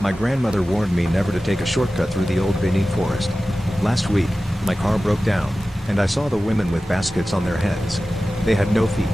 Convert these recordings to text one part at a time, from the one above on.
My grandmother warned me never to take a shortcut through the old Benin forest. Last week, my car broke down, and I saw the women with baskets on their heads. They had no feet.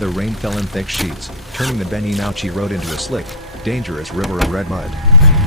The rain fell in thick sheets, turning the Benin-Auchi road into a slick, dangerous river of red mud.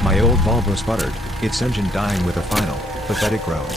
My old Volvo sputtered, its engine dying with a final, pathetic groan.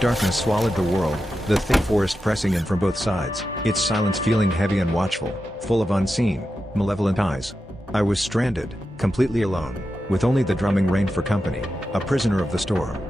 Darkness swallowed the world, the thick forest pressing in from both sides, its silence feeling heavy and watchful, full of unseen, malevolent eyes. I was stranded, completely alone, with only the drumming rain for company, a prisoner of the storm.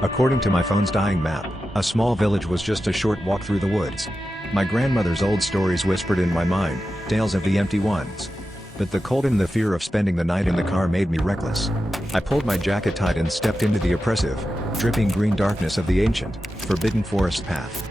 According to my phone's dying map, a small village was just a short walk through the woods. My grandmother's old stories whispered in my mind, tales of the empty ones. But the cold and the fear of spending the night in the car made me reckless. I pulled my jacket tight and stepped into the oppressive, dripping green darkness of the ancient, forbidden forest path.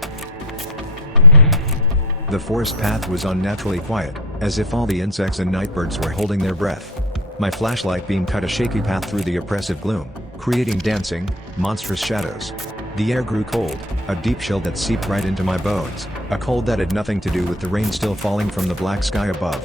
The forest path was unnaturally quiet, as if all the insects and nightbirds were holding their breath. My flashlight beam cut a shaky path through the oppressive gloom, creating dancing, monstrous shadows. The air grew cold, a deep chill that seeped right into my bones, a cold that had nothing to do with the rain still falling from the black sky above.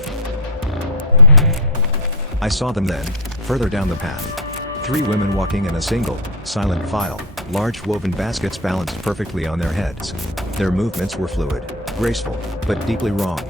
I saw them then, further down the path. 3 women walking in a single, silent file, large woven baskets balanced perfectly on their heads. Their movements were fluid, graceful, but deeply wrong.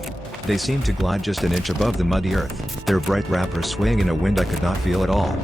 They seemed to glide just an inch above the muddy earth, their bright wrappers swaying in a wind I could not feel at all.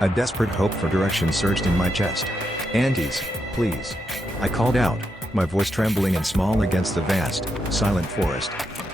A desperate hope for direction surged in my chest. "Aunties, please." I called out, my voice trembling and small against the vast, silent forest.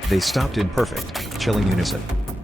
They stopped in perfect, chilling unison.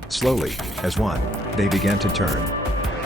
Slowly, as one, they began to turn.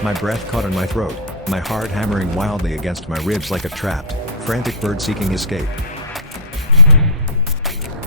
My breath caught in my throat, my heart hammering wildly against my ribs like a trapped, frantic bird seeking escape.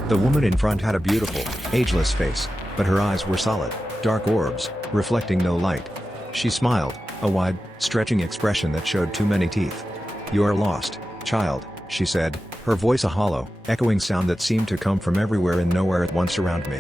The woman in front had a beautiful, ageless face, but her eyes were solid, dark orbs, reflecting no light. She smiled, a wide, stretching expression that showed too many teeth. "You are lost, child," she said, her voice a hollow, echoing sound that seemed to come from everywhere and nowhere at once around me.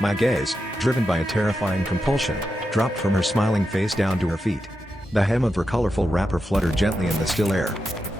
My gaze, driven by a terrifying compulsion, dropped from her smiling face down to her feet. The hem of her colorful wrapper fluttered gently in the still air.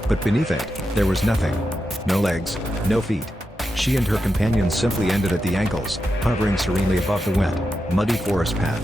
But beneath it, there was nothing. No legs, no feet. She and her companions simply ended at the ankles, hovering serenely above the wet, muddy forest path.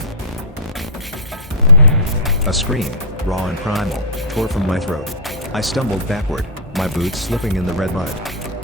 A scream, raw and primal, tore from my throat. I stumbled backward, my boots slipping in the red mud.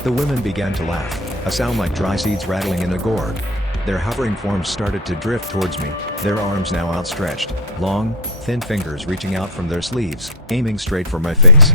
The women began to laugh, a sound like dry seeds rattling in a gourd. Their hovering forms started to drift towards me, their arms now outstretched, long, thin fingers reaching out from their sleeves, aiming straight for my face.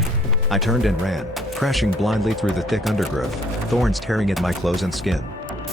I turned and ran, crashing blindly through the thick undergrowth, thorns tearing at my clothes and skin.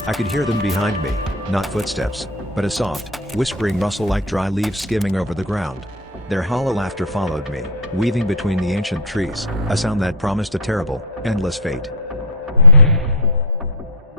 I could hear them behind me, not footsteps, but a soft, whispering rustle like dry leaves skimming over the ground. Their hollow laughter followed me, weaving between the ancient trees, a sound that promised a terrible, endless fate.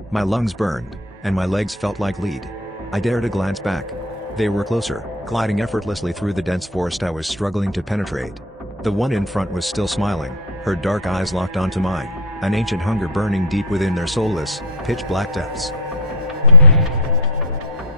My lungs burned, and my legs felt like lead. I dared a glance back. They were closer, gliding effortlessly through the dense forest I was struggling to penetrate. The one in front was still smiling, her dark eyes locked onto mine, an ancient hunger burning deep within their soulless, pitch-black depths.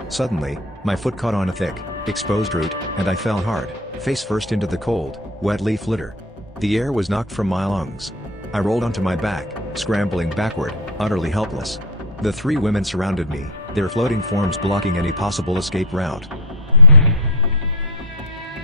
Suddenly, my foot caught on a thick, exposed root, and I fell hard, face first into the cold, wet leaf litter. The air was knocked from my lungs. I rolled onto my back, scrambling backward, utterly helpless. The 3 women surrounded me, their floating forms blocking any possible escape route.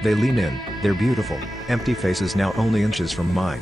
They leaned in, their beautiful, empty faces now only inches from mine.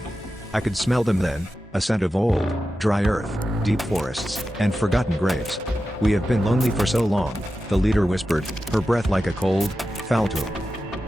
I could smell them then, a scent of old, dry earth, deep forests, and forgotten graves. "We have been lonely for so long," the leader whispered, her breath like a cold, foul tune.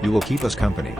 "You will keep us company."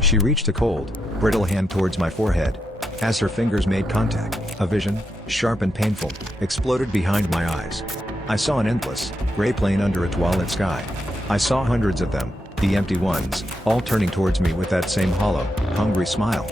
She reached a cold, brittle hand towards my forehead. As her fingers made contact, a vision, sharp and painful, exploded behind my eyes. I saw an endless, gray plain under a twilight sky. I saw hundreds of them, the empty ones, all turning towards me with that same hollow, hungry smile.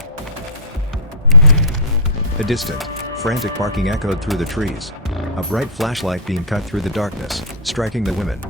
A distant, frantic barking echoed through the trees. A bright flashlight beam cut through the darkness, striking the women.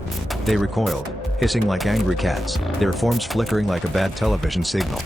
They recoiled, hissing like angry cats, their forms flickering like a bad television signal.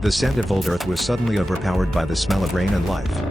The scent of old earth was suddenly overpowered by the smell of rain and life.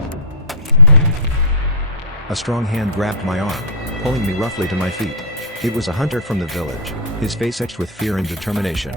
A strong hand grabbed my arm, pulling me roughly to my feet. It was a hunter from the village, his face etched with fear and determination.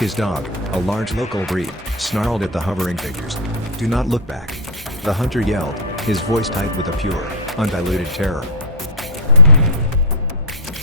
His dog, a large local breed, snarled at the hovering figures. "Do not look back," the hunter yelled, his voice tight with a pure, undiluted terror.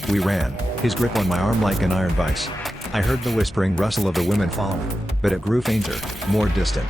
We ran, his grip on my arm like an iron vise. I heard the whispering rustle of the women following, but it grew fainter, more distant.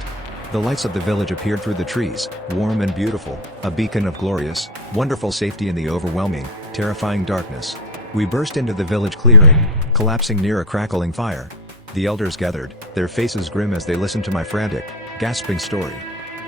The lights of the village appeared through the trees, warm and beautiful, a beacon of glorious, wonderful safety in the overwhelming, terrifying darkness. We burst into the village clearing, collapsing near a crackling fire. The elders gathered, their faces grim as they listened to my frantic, gasping story.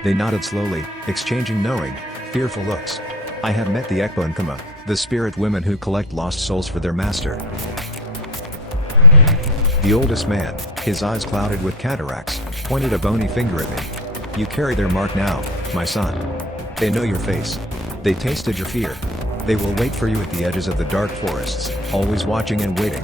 They nodded slowly, exchanging knowing, fearful looks. I had met the Ekpo Nkima, the spirit women who collect lost souls for their master. The oldest man, his eyes clouded with cataracts, pointed a bony finger at me. You carry their mark now, my son. They know your face. They tasted your fear. They will wait for you at the edges of the dark forests, always watching and waiting.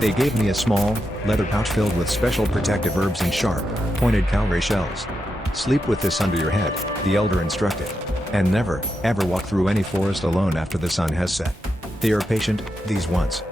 They gave me a small, leather pouch filled with special protective herbs and sharp, pointed cowrie shells. Sleep with this under your head, the elder instructed. And never, ever walk through any forest alone after the sun has set. They are patient, these ones.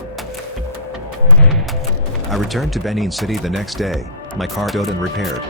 I returned to Benin City the next day, my car towed and repaired.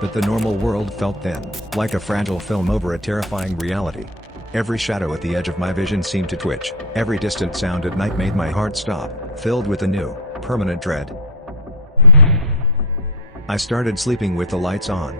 But the normal world felt thin, like a fragile film over a terrifying reality. Every shadow at the edge of my vision seemed to twitch, every distant sound at night made my heart stop, filled with a new, permanent dread. I started sleeping with the lights on.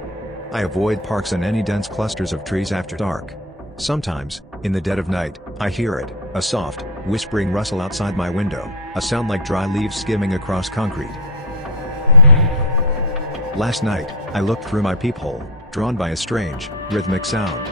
I avoid parks and any dense clusters of trees after dark. Sometimes, in the dead of night, I hear it, a soft, whispering rustle outside my window, a sound like dry leaves skimming across concrete. Last night, I looked through my peephole, drawn by a strange, rhythmic sound.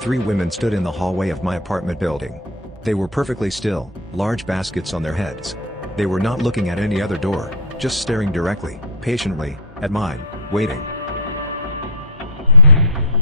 3 women stood in the hallway of my apartment building. They were perfectly still, large baskets on their heads. They were not looking at any other door, just staring directly, patiently, at mine, waiting.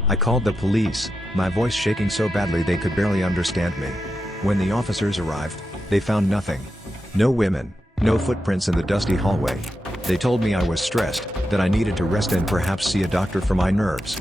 I called the police, my voice shaking so badly they could barely understand me. When the officers arrived, they found nothing. No women, no footprints in the dusty hallway. They told me I was stressed, that I needed to rest and perhaps see a doctor for my nerves.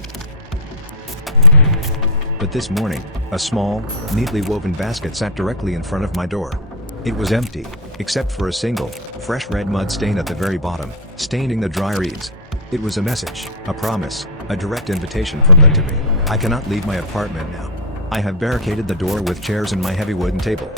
But this morning, a small, neatly woven basket sat directly in front of my door. It was empty, except for a single, fresh red mud stain at the very bottom, staining the dry reeds. It was a message, a promise, a direct invitation from them to me. I cannot leave my apartment now. I have barricaded the door with chairs and my heavy wooden table.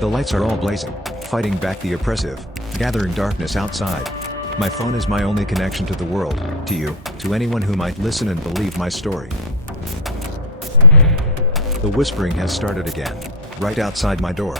The lights are all blazing, fighting back the oppressive, gathering darkness outside. My phone is my only connection to the world, to you, to anyone who might listen and believe my story. The whispering has started again, right outside my door.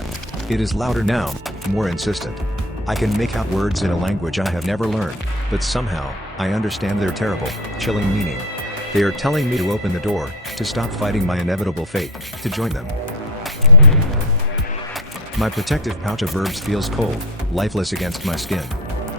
It is louder now, more insistent. I can make out words in a language I have never learned, but somehow, I understand their terrible, chilling meaning. They are telling me to open the door, to stop fighting my inevitable fate, to join them. My protective pouch of herbs feels cold, lifeless against my skin.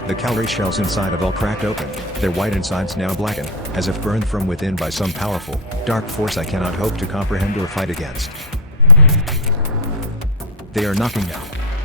The cowrie shells inside have all cracked open, their white insides now blackened, as if burned from within by some powerful, dark force I cannot hope to comprehend or fight against. They are knocking now.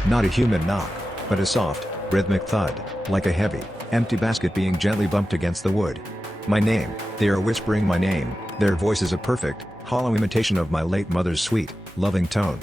Not a human knock, but a soft, rhythmic thud, like a heavy, empty basket being gently bumped against the wood. My name, they are whispering my name, their voice is a perfect, hollow imitation of my late mother's sweet, loving tone.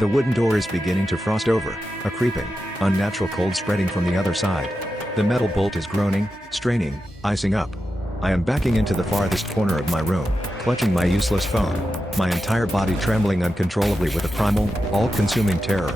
The wooden door is beginning to frost over, a creeping, unnatural cold spreading from the other side. The metal bolt is groaning, straining, icing up. I am backing into the farthest corner of my room, clutching my useless phone, my entire body trembling uncontrollably with a primal, all-consuming terror.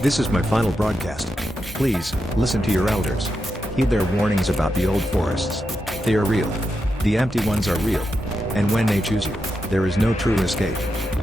This is my final broadcast. Please, listen to your elders. Heed their warnings about the old forests. They are real. The empty ones are real. And when they choose you, there is no true escape.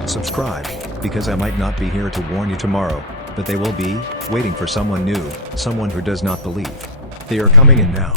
Subscribe, because I might not be here to warn you tomorrow, but they will be, waiting for someone new, someone who does not believe. They are coming in now.